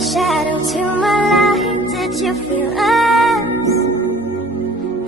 shadow to my light. Did you feel us?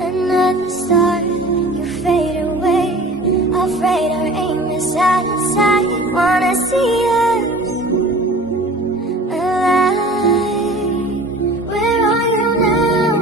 Another star, you fade away. Afraid our aim is out of sight. Wanna see us alive. Where are you now?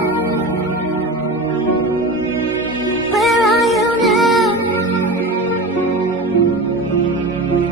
Where are you now?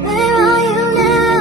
Where are you now?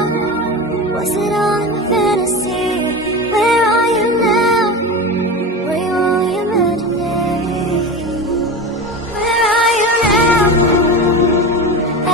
Was it all a fantasy? Where are you now? Were you only imaginary? Where are you now?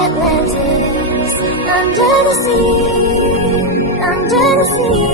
Atlantis, under the sea, under the sea.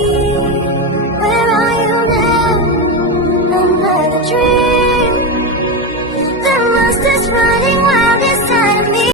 Where are you now? Another dream.